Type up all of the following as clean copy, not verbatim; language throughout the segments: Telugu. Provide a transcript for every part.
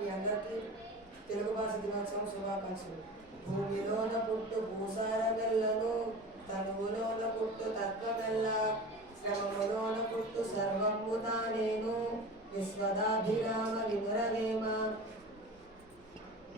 మీ అందరికీ తెలుగు భాష దినోత్సవం శుభాకాంక్షలు. భూమిలోన పుట్టు భూసార వెళ్ళను, తనువులోన పుట్టు తత్వమెల్ల, శ్రమములోన పుట్టు సర్వము తానేను, విశ్వదాభిరామ వినురవేమ.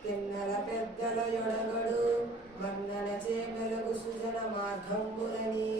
పిన్నల పెద్దల యొడగడు మన్ననచే వెలుగు సుజన మార్గంబులని,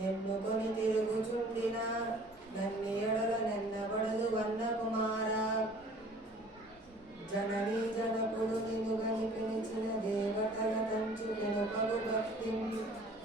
నిన్నుకొని తిరుగుచుండిన నన్ని ఎడల నెన్నబడదు వన్న కుమార. జననీ జనకుడు నినుగని పిలిచిన దేవతల తంచు వెనుకగు భక్తి,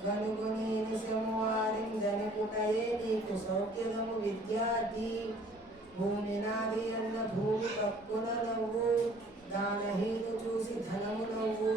గనుగుని నిశము వారిందని పుటయే నీకు సౌఖ్యదము విద్యార్థి. భూమి నాది అన్న భూమి పక్కున నవ్వు, దానహీను చూసి ధనము నవ్వు,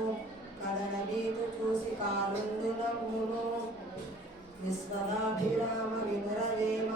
కలన బీటు చూసి కాలుండు నవ్వును. విశ్వదాభిరామ వినురవేమ.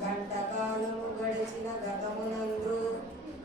గంటకాలము గడిచిన గతమునందు,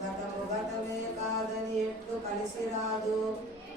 గతము గతమే కాదని ఎట్లు కలిసి రాదు,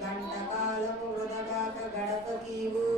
గంటకాలము వృధగాక గడపకీవు.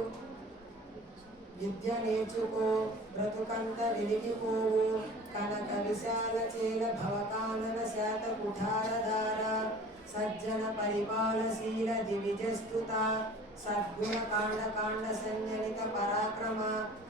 విద్య నేర్చుకో బ్రతుకంత వెలిగిపోవు, కనక విశాల చేల భవకానన శాత కుఠారధార. సజ్జన పరిపాలశీల దివిజస్తుత, సద్గుణ కాండ కాండ సంజనిత పరాక్రమ.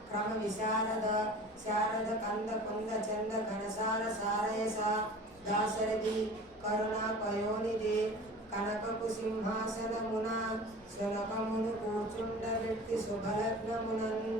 క్రమ విశారద శారద కంద కొంద చంద ఘనసార సారయస. దాశరథి కరుణా పయోనిధి కనకపు సింహాసనమున, శునకమును కూర్చుండబెట్టి శుభలగ్నమునన్.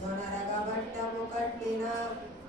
జొనరగబట్టము కట్టిన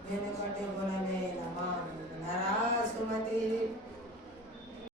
వెనుకటి గుణమేల మానరా సుమతి.